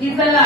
की चला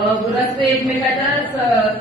रस्ते एकमेकाच्या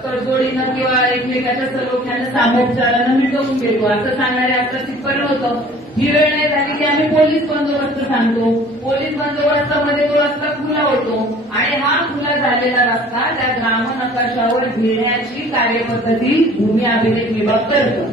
तडजोडीनं किंवा एकमेकाच्या सलोख्यानं सामोपचारानं मिटवून घेतो असं सांगणारे आता तिथपर्यंत होतं. ही वेळ नाही झाली की आम्ही पोलीस बंदोबस्त सांगतो. पोलीस बंदोबस्तामध्ये तो रस्ता खुला होतो आणि हा खुला झालेला रस्ता त्या ग्रामनकाशावर घेण्याची कार्यपद्धती भूमी अभिलेख विभाग करतो.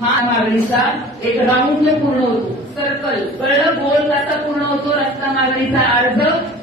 हा मागणीचा एक राऊंड पूर्ण होतो, सर्कल कळलं, गोल कसा पूर्ण होतो रस्ता मागणीचा अर्ज,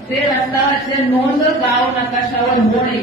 ते रस्त्याचे नोंद गाव नकाशावर होणे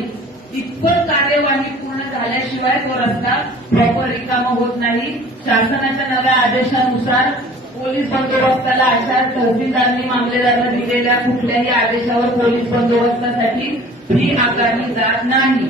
इतकं कार्यवाही पूर्ण झाल्याशिवाय तो रस्ता प्रॉपर रिकामा होत नाही. शासनाच्या नव्या आदेशानुसार पोलीस बंदोबस्ताला अशा तहसीलदारांनी मामलेदारांना दिलेल्या कुठल्याही आदेशावर पोलीस बंदोबस्तासाठी फी आकारली जात नाही.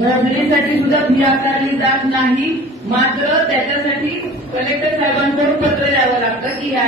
मोजणीसाठी सुद्धा फी आकारली जात नाही. मात्र त्याच्यासाठी कलेक्टर साहेबांकडून पत्र द्यावं लागतं की या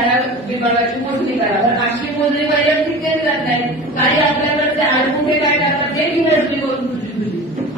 विभागाची मोजणी करा. पण अशी मोजणी वैयक्तिक केली जात नाही. काही आपल्याकडचे आडमुठे काय करतात ते ही मोजणी करून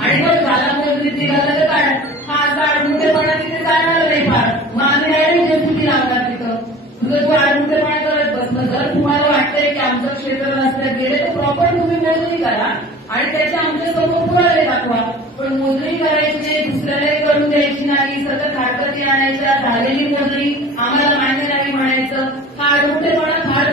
आणि मग मला मोजणी निघालं तर काय हा असा आडमुठेपणा तिथे जाणार नाही. फार मग आम्ही नाही जेसीबी लावणार तिथं. तुझं तू आडमुठेपणा करत बसलं. जर तुम्हाला वाटतंय की आमचं क्षेत्र रस्त्यात गेले तर प्रॉपर तुम्ही मोजणी करा आणि त्याच्या आमच्या समोर पुरावे दाखवा. पण मोजणी करायची दुसऱ्यालाही करून द्यायची नाही, सतत हरकती आणायच्या, झालेली मोजणी आम्हाला मान्य नाही म्हणायचं, हा आडमुठेपणा फार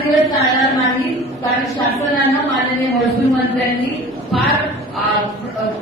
दिवस चालणार नाही. कारण शासनानं माननीय महसूल मंत्र्यांनी फार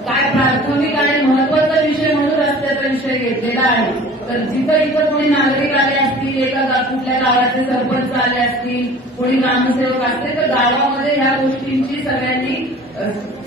काय प्राथमिक आणि महत्वाचा विषय म्हणून रस्त्याचा विषय घेतलेला आहे. तर जिथं इथं कोणी नागरिक आले असतील, एका कुठल्या गावाचे सरपंच आले असतील, कोणी ग्रामसेवक असतील तर गावामध्ये ह्या गोष्टींची सगळ्यांनी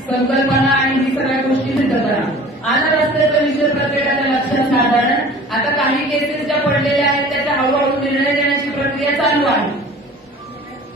संकल्पना आणि ही सगळ्या गोष्टी सिद्ध करा. आला रस्त्याचा विषय प्रत्येकाच्या लक्षात साधारण. आता काही केसेस ज्या पडलेल्या आहेत त्याचा हळूहळू निर्णय देण्याची प्रक्रिया चालू आहे.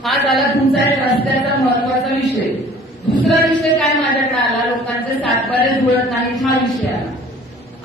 हा झाला तुमचा रस्त्याचा महत्वाचा विषय. दुसरा विषय काय माझ्याकडे आला, लोकांचे सातबारे जुळत नाही हा विषय आला.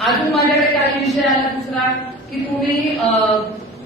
अजून माझ्याकडे काही विषय आला दुसरा की तुम्ही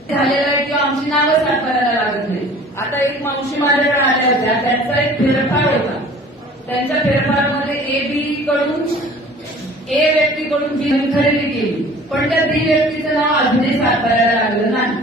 झालेला आहे किंवा आमची नावं सातबाऱ्याला लागत नाही. आता एक मावशी माझ्याकडे आल्या होत्या, त्यांचा एक फेरफार होता. त्यांच्या फेरफारामध्ये AB कडून A व्यक्तीकडून B खरेदी केली, पण त्या B व्यक्तीचं नाव अजूनही सातबाऱ्याला लागलं नाही.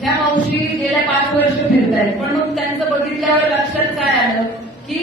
ह्या मावशी गेल्या 5 वर्ष फिरतायत. पण मग त्यांचं बघितल्यावर लक्षात काय आलं की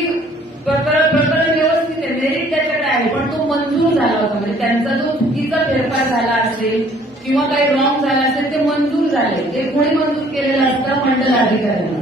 प्रकरण व्यवस्थित आहे, मेरिट त्याच्याकडे आहे, पण तो मंजूर झाला होता. म्हणजे त्यांचा जो चुकीचा फेरफार झाला असेल किंवा काही रॉंग झाला असेल ते मंजूर झाले. ते कोणी मंजूर केलेलं असतं, मंडल अधिकाऱ्यांना.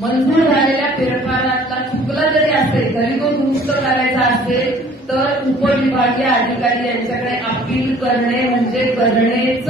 मंजूर झालेल्या फेरफारातला चुकला जरी असेल तरी तो दुरुस्त करायचा असेल तर उपविभागीय अधिकारी यांच्याकडे अपील करणे म्हणजे करणेच.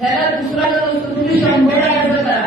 ह्याला दुसरा नसतो. तुम्ही 100 अर्ज करा,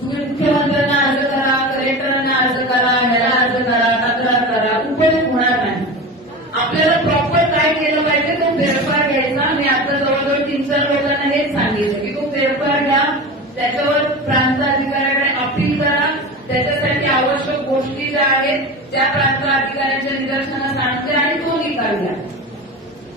तुम्ही मुख्यमंत्र्यांना अर्ज करा, कलेक्टरांना अर्ज करा, ह्याला अर्ज करा, तक्रार करा, उपयोग होणार नाही. आपल्याला प्रॉपर काय केलं पाहिजे तो फेरफार घ्यायचा. मी आता जवळजवळ 3-4 लोकांना हेच सांगितलं की तो फेरफार घ्या, त्याच्यावर प्रांत अधिकाऱ्याकडे अपील करा, त्याच्यासाठी आवश्यक गोष्टी ज्या आहेत त्या प्रांत अधिकाऱ्यांच्या निदर्शनास आणते आणि तो निकाल घ्या.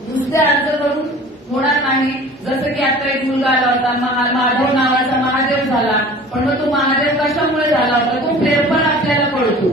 नुसते अर्ज करून होणार नाही. जसं की आता एक मुलगा आला होता, माधव नावाचा महादेव झाला, पण मग तो महादेव कशामुळे झाला होता तो फेरफार आपल्याला कळतो.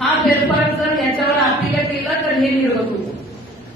हा फेरफार जर याच्यावर अपील केला तर हे निर्गत होतं.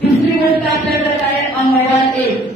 तिसरी गोष्ट आपल्याकडे काय अहवाल 1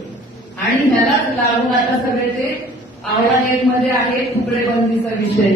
आणि ह्यालाच लागून आता सगळे ते अहवाल 1 मध्ये आहे तुकडेबंदीचा विषय.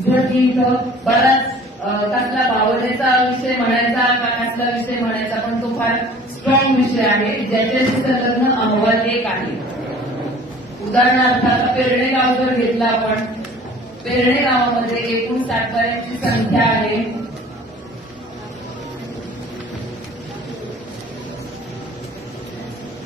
जो की इथं बराच कसला भावनेचा विषय म्हणायचा का कसला विषय म्हणायचा, पण तो फार स्ट्रॉंग विषय आहे ज्याच्याशी संलग्न अहवाल 1 आहे. उदाहरणार्थ आता पेरणे गाव जर घेतला आपण, पेरणे गावामध्ये एकूण सातबाऱ्यांची संख्या आहे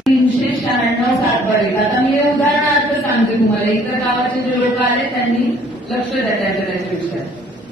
396 सातबारे. आता मी उदाहरणार्थ सांगते तुम्हाला, इतर गावाचे जे लोक आले त्यांनी लक्ष द्या त्याच्या विषयात.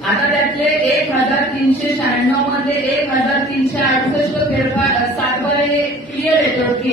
आता त्यातले 1396 मध्ये 1368 फेरफार सातबारे हे क्लिअर येतो की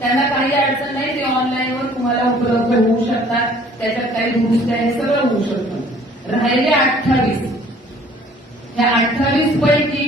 त्यांना काही अडचण नाही. ते ऑनलाईनवर तुम्हाला उपलब्ध होऊ शकतात. त्याच्यात काही दुरुस्त्या हे सगळं होऊ शकतं. राहिले 28. ह्या 28 पैकी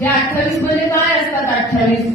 हे 28 म्हणजे काय असतात 28?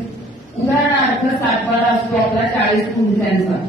उदाहरणार्थ सातबारा असतो आपला 40 गुंठ्यांचा.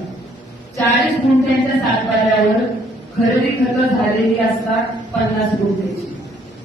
40 गुंठ्यांच्या सातबाऱ्यावर खरेदी खतं झालेली असतात 50 गुंठ्याची.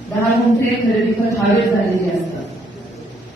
10 गुंठे खरेदी खत हवे झालेली असतात.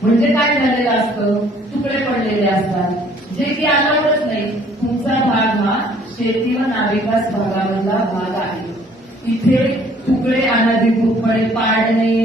म्हणजे काय झालेलं असतं, तुकडे पडलेले असतात जे की अलाउडच नाही. तुमचा भाग हा शेती व नाविकास भागामधला भाग आहे. इथे तुकडे अनधिकृतपणे पाडणे,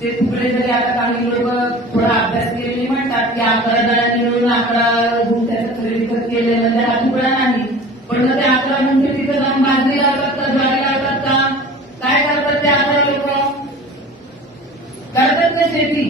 ते तुकडे जरी आता काही लोक थोडा अभ्यास केलेले म्हणतात की 11 जणांनी मिळून 11 गुंठ्याचं खरेदी खत केले म्हणजे हा तुकडा नाही. पण मग ते 11 गुंठे तिथं जाऊन बाजरी लावतात का, ज्वारी लावतात का, काय करतात ते 11 लोक? करतात का शेती?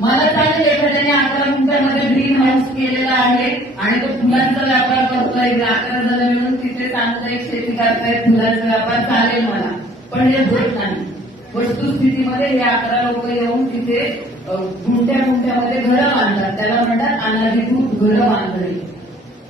मला चालेल एखाद्याने 11 गुंठ्यामध्ये ग्रीन हाऊस केलेला आहे आणि तो फुलांचा व्यापार करतोय, 11 जण मिळून तिथे चांगलं एक शेती करतायत, फुलांचा व्यापार चालेल मला. पण हे होत नाही. वस्तुस्थितीमध्ये हे 11 लोक येऊन तिथे गुंठ्यामध्ये घरं बांधतात. त्याला म्हणतात अनधिकृत घरं बांधणे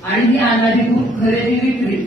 आणि ही अनधिकृत खरेदी विक्री.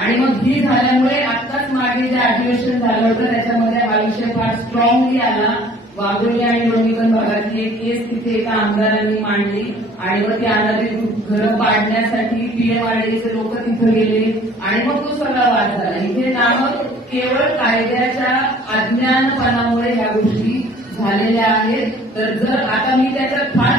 आणि मग ही झाल्यामुळे आत्ताच मागे जे अधिवेशन झालं होतं त्याच्यामध्ये हा विषय फार स्ट्रॉंगली आला. वाघोली आणि लोणीकर भागातली एक केस तिथे एका आमदारांनी मांडली आणि मग ते अनधिकृत घरं पाडण्यासाठी पीएमआरडीएचे लोक तिथे गेले आणि मग तो सगळा वाद झाला. इथे नामक केवळ कायद्याच्या अज्ञानपणामुळे ह्या गोष्टी झालेल्या आहेत. तर जर आता मी त्याच्यात फार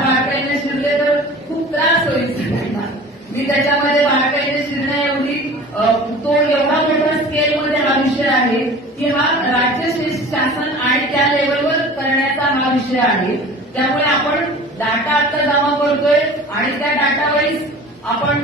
बारकाईने शिरले तर खूप त्रास होईल. मी त्याच्यामध्ये बारकाईने शिरण्या एवढी तो एवढा मोठा स्केलमध्ये हा विषय आहे की हा राज्य शासन आणि त्या लेवलवर करण्याचा हा विषय आहे. त्यामुळे आपण डाटा आता जमा करतोय आणि त्या डाटा वाईज आपण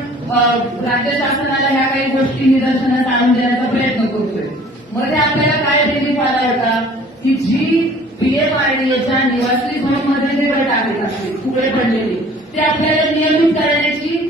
राज्य शासनाला ह्या काही गोष्टी निदर्शनास आणून देण्याचा प्रयत्न करतोय. मध्ये आपल्याला काय रिलीफ आला होता की जी पीएमआरडीएच्या निवासी झोनमध्ये जे गट आहेत आपले तुकडे पडलेले ते आपल्याला नियमित करण्याची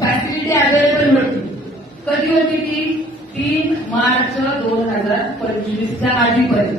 फॅसिलिटी अवेलेबल होती. कधी होती ती? 3 मार्च 2025च्या आधीपर्यंत.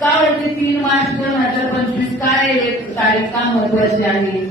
का होती 3 मार्च 2025? काय तारीख का महत्वाची आहे?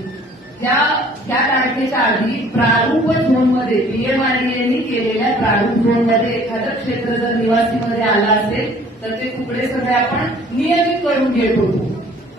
त्या तारखेच्या आधी प्रारूप झोनमध्ये पीएमआरडीएने केलेल्या प्रारूप झोनमध्ये एखादं क्षेत्र जर निवासीमध्ये आलं असेल तर ते तुकडे सगळे आपण नियमित करून घेत होतो.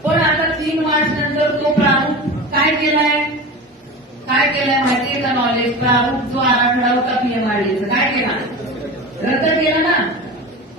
पण आता 3 मार्च नंतर तो प्रारूप काय केलाय माहितीये का? नॉलेज प्रारूप जो आराखडा होता पीएमआरडीएचा काय केला? रद्द केला ना.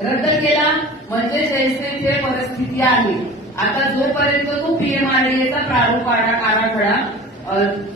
रद्द केला म्हणजे जैसे जे परिस्थिती आहे आता जोपर्यंत तो पीएमआरडीएचा प्रारूप आराखडा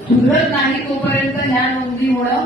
सुधरत नाही तोपर्यंत ह्या नोंदी होणं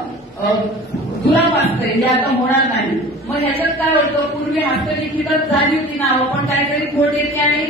दुरापासतंय. हे आता होणार नाही. मग ह्याच्यात काय होतं? पूर्वी हस्तलिखितच झाली होती नावं पण काहीतरी खोट येते आणि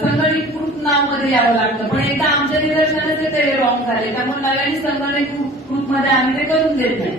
संगणकीकृत नाव मध्ये यावं लागतं. पण एकदा आमच्या निदर्शनाचे ते रॉंग झाले त्यामुळे नव्याने संगणकीकृत मध्ये आम्ही ते करून देत नाही.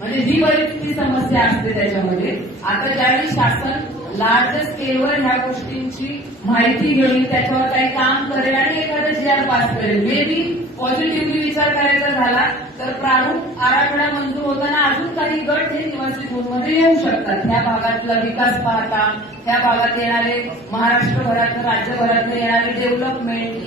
म्हणजे ही बरीच समस्या असते त्याच्यामध्ये. आता ज्यावेळी शासन लार्ज स्केलवर ह्या गोष्टींची माहिती घेऊन त्याच्यावर काही काम करेल आणि एखादं जीआर पास करेल. मे बी पॉझिटिव्हली विचार करायचा झाला तर प्रारूप आराखडा मंजूर होताना अजून काही गट हे निवासी झोनमध्ये येऊ शकतात. ह्या भागातला विकास पाहता, ह्या भागात येणारे महाराष्ट्रभरातलं राज्यभरातलं येणारे डेव्हलपमेंट,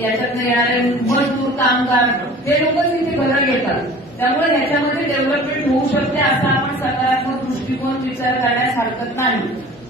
याच्यातनं येणारे मजदूर कामगार हे लोकच इथे घरं घेतात. त्यामुळे ह्याच्यामध्ये डेव्हलपमेंट होऊ शकते असा आपण सकारात्मक दृष्टिकोन विचार करण्यास हरकत नाही.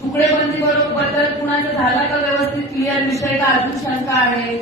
तुकडेबंदी बद्दल कुणाचं झाला का व्यवस्थित क्लिअर विषय का अजून शंका आहे?